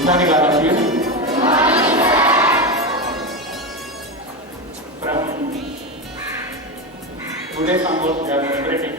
Good morning, all of you. From today's onwards, we are celebrating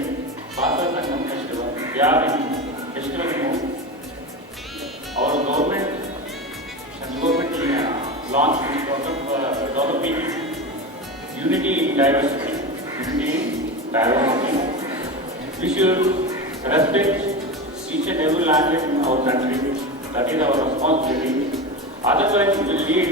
Bhasha Sangam Festival. We are in festival mode. Our government launched the concept of developing unity in diversity. Unity in diversity. We should respect each and every language in our country. That is our responsibility. Otherwise, it will lead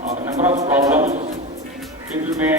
a number of problems. People may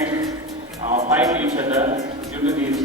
fight each other due to these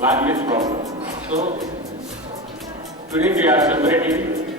language problems. So, today we are celebrating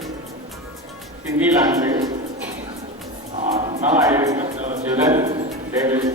Hindi language. Now I request our children, they will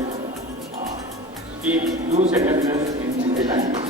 speak 2 sentences in Hindi language.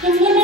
Hindi